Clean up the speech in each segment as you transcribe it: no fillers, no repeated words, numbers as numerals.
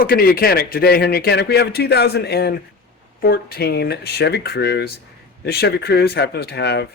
Welcome to YOUCANIC. Today here in YOUCANIC we have a 2014 Chevy Cruze. This Chevy Cruze happens to have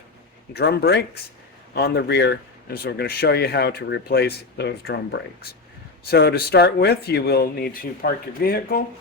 drum brakes on the rear, and so we're going to show you how to replace those drum brakes. So to start with, you will need to park your vehicle,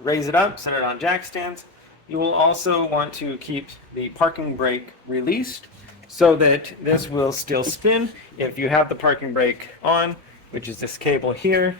raise it up, set it on jack stands. You will also want to keep the parking brake released so that this will still spin. If you have the parking brake on, which is this cable here,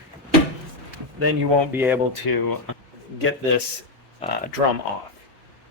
then you won't be able to get this drum off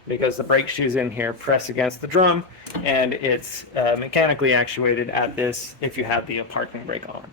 because the brake shoes in here press against the drum, and it's mechanically actuated at this if you have the parking brake on.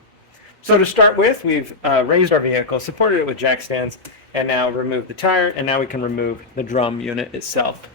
So to start with, we've raised our vehicle, supported it with jack stands, and now removed the tire, and now we can remove the drum unit itself.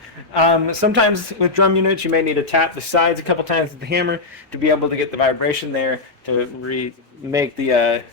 Sometimes with drum units you may need to tap the sides a couple times with the hammer to be able to get the vibration there to make the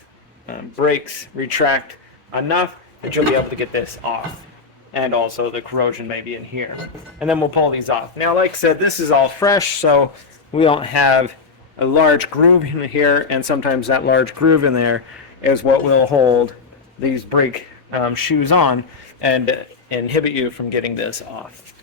brakes retract enough that you'll be able to get this off, and also the corrosion may be in here, and then we'll pull these off. Now, like I said, this is all fresh, so we don't have a large groove in here, and sometimes that large groove in there is what will hold these brake shoes on and inhibit you from getting this off.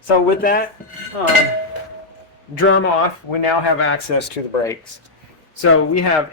So with that drum off, we now have access to the brakes. So we have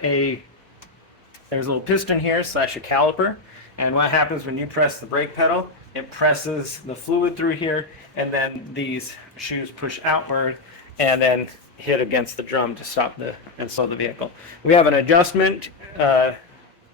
there's a little piston here / a caliper, and what happens when you press the brake pedal, it presses the fluid through here, and then these shoes push outward and then hit against the drum to stop and slow the vehicle. We have an adjustment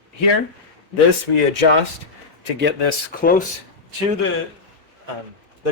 here. This we adjust to get this close to the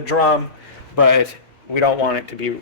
drum, but we don't want it to be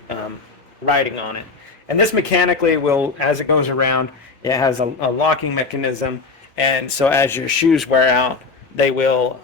riding on it. And this mechanically will, as it goes around, it has a locking mechanism, and so as your shoes wear out, they will,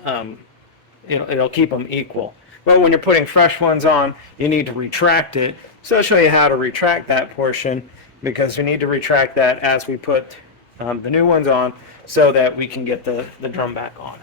it'll keep them equal. But when you're putting fresh ones on, you need to retract it. So I'll show you how to retract that portion, because we need to retract that as we put the new ones on so that we can get the drum back on.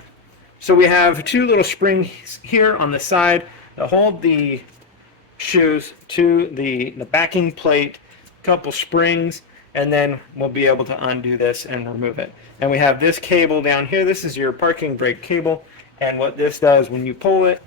So we have two little springs here on the side that hold the shoes to the backing plate, couple springs, and then we'll be able to undo this and remove it. And we have this cable down here. This is your parking brake cable, and what this does when you pull it,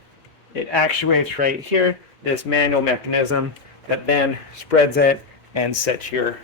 it actuates right here, this manual mechanism that then spreads it and sets your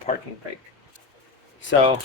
parking brake. So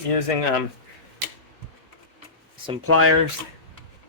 using some pliers,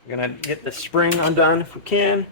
we're gonna get the spring undone if we can.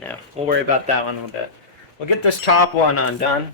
Yeah, we'll worry about that one in a bit. We'll get this top one undone.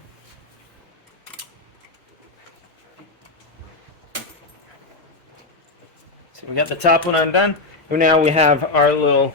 So we got the top one undone. Now we have our little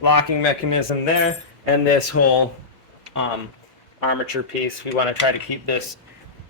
locking mechanism there, and this whole armature piece. We want to try to keep this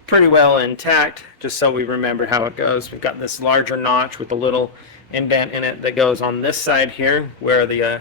pretty well intact, just so we remember how it goes. We've got this larger notch with a little indent in it that goes on this side here, where the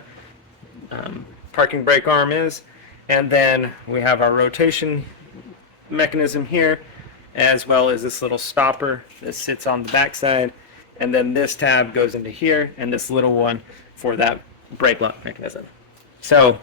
parking brake arm is, and then we have our rotation mechanism here, as well as this little stopper that sits on the back side, and then this tab goes into here, and this little one for that brake lock mechanism. So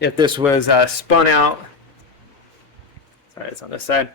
if this was spun out, sorry, it's on this side,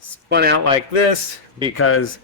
spun out like this, because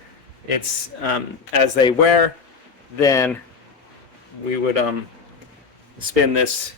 it's as they wear, then we would spin this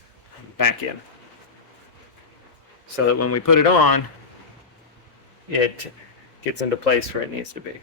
back in, so that when we put it on, it gets into place where it needs to be.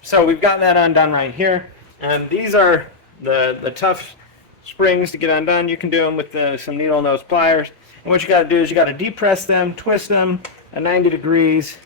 So we've got that undone right here, and these are the tough springs to get undone. You can do them with some needle nose pliers, and what you got to do is you got to depress them, twist them at 90 degrees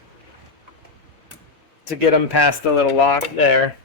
to get them past the little lock there,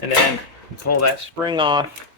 and then pull that spring off.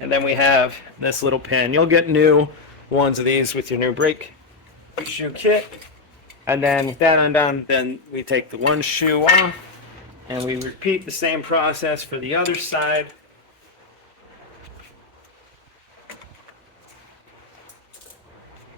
And then we have this little pin. You'll get new ones of these with your new brake shoe kit. And then with that undone, then we take the one shoe off, and we repeat the same process for the other side.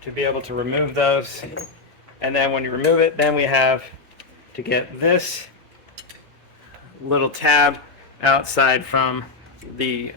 To be able to remove those. And then when you remove it, then we have to get this little tab outside from the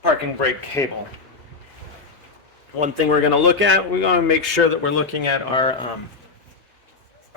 parking brake cable. One thing we're going to look at, we're going to make sure that we're looking at our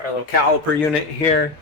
little caliper unit here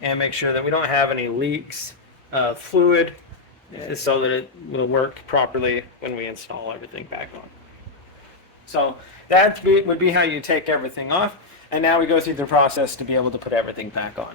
and make sure that we don't have any leaks of fluid so that it will work properly when we install everything back on. So that would be how you take everything off. And now we go through the process to be able to put everything back on.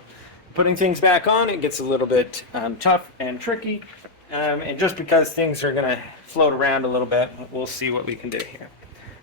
Putting things back on, it gets a little bit tough and tricky. And just because things are going to float around a little bit, we'll see what we can do here.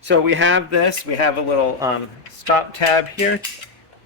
So we have this, we have a little stop tab here.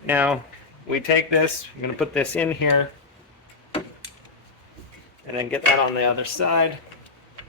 Now we take this, I'm going to put this in here and then get that on the other side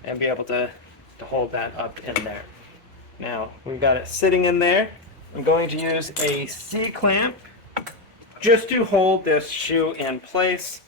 and be able to hold that up in there. Now we've got it sitting in there. I'm going to use a C-clamp just to hold this shoe in place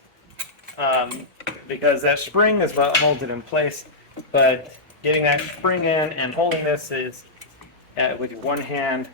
because that spring is what holds it in place, but getting that spring in and holding this is with one hand,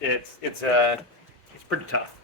it's pretty tough.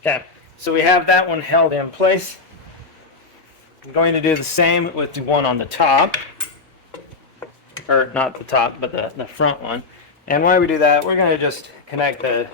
Okay, so we have that one held in place. I'm going to do the same with the one on the top, or not the top, but the front one. And why we do that, we're going to just connect the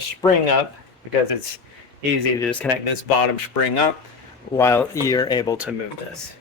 spring up because it's easy to just connect this bottom spring up while you're able to move this.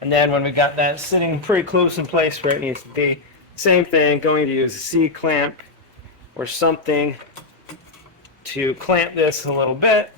And then when we got that sitting pretty close in place where it needs to be, same thing, going to use a C-clamp or something to clamp this a little bit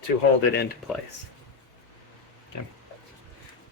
to hold it into place. Okay.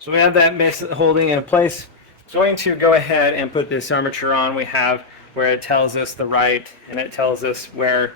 So we have that basically holding in place. I'm going to go ahead and put this armature on. We have where it tells us the right, and it tells us where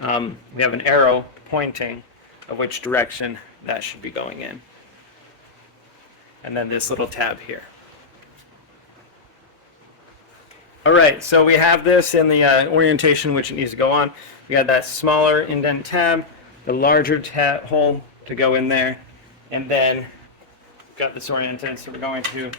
we have an arrow pointing of which direction that should be going in. And then this little tab here. All right, so we have this in the orientation which it needs to go on. We got that smaller indent tab, the larger tab hole to go in there, and then we've got this oriented, so we're going to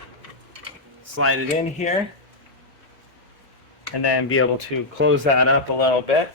slide it in here and then be able to close that up a little bit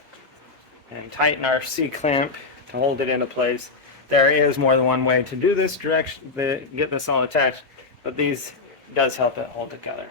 and tighten our C-clamp to hold it into place. There is more than one way to do this direction, get this all attached, but these does help it hold together.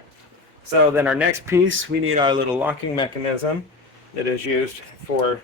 So then our next piece, we need our little locking mechanism that is used for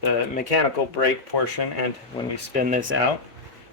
the mechanical brake portion and when we spin this out.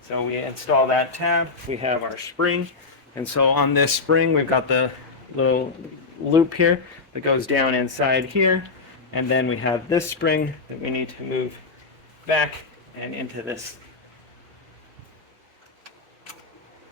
So we install that tab, we have our spring, and so on this spring we've got the little loop here that goes down inside here, and then we have this spring that we need to move back and into this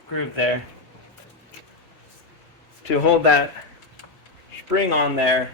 groove there to hold that spring on there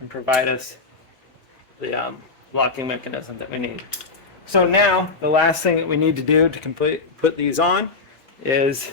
and provide us the locking mechanism that we need. So now the last thing that we need to do to put these on is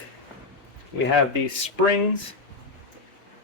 we have these springs,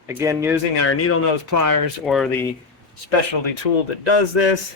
again using our needle nose pliers or the specialty tool that does this.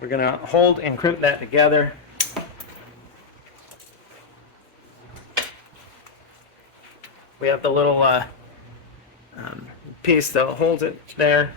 We're going to hold and crimp that together. We have the little piece that holds it there.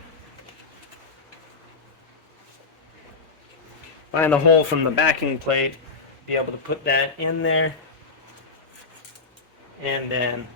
Find the hole from the backing plate, be able to put that in there, and then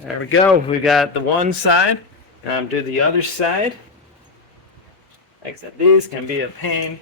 there we go. We got the one side. Do the other side. Like I said, these can be a pain.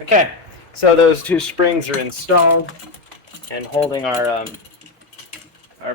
Okay, so those two springs are installed and holding our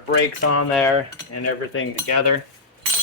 brakes on there and everything together.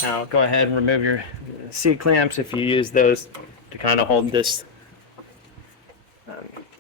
Now go ahead and remove your C-clamps if you use those to kind of hold this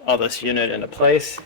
all this unit into place.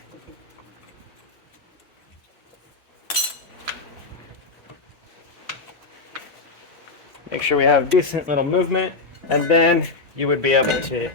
Make sure we have decent little movement, and then you would be able to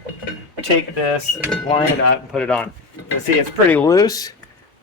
take this, line it up, and put it on. You see it's pretty loose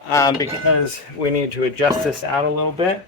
because we need to adjust this out a little bit.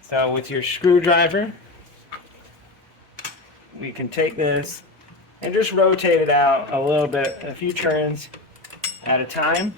So with your screwdriver, we can take this and just rotate it out a little bit, a few turns at a time,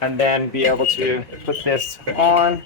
and then be able to put this on.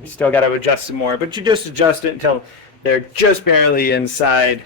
You still got to adjust some more, but you just adjust it until they're just barely inside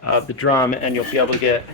of the drum, and you'll be able to get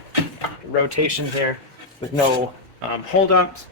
rotations there with no holdups.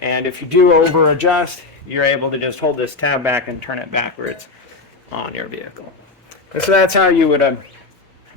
And if you do over adjust, you're able to just hold this tab back and turn it backwards on your vehicle. So that's how you would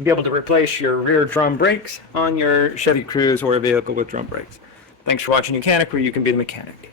be able to replace your rear drum brakes on your Chevy Cruze or a vehicle with drum brakes. Thanks for watching YOUCANIC, where you can be the mechanic.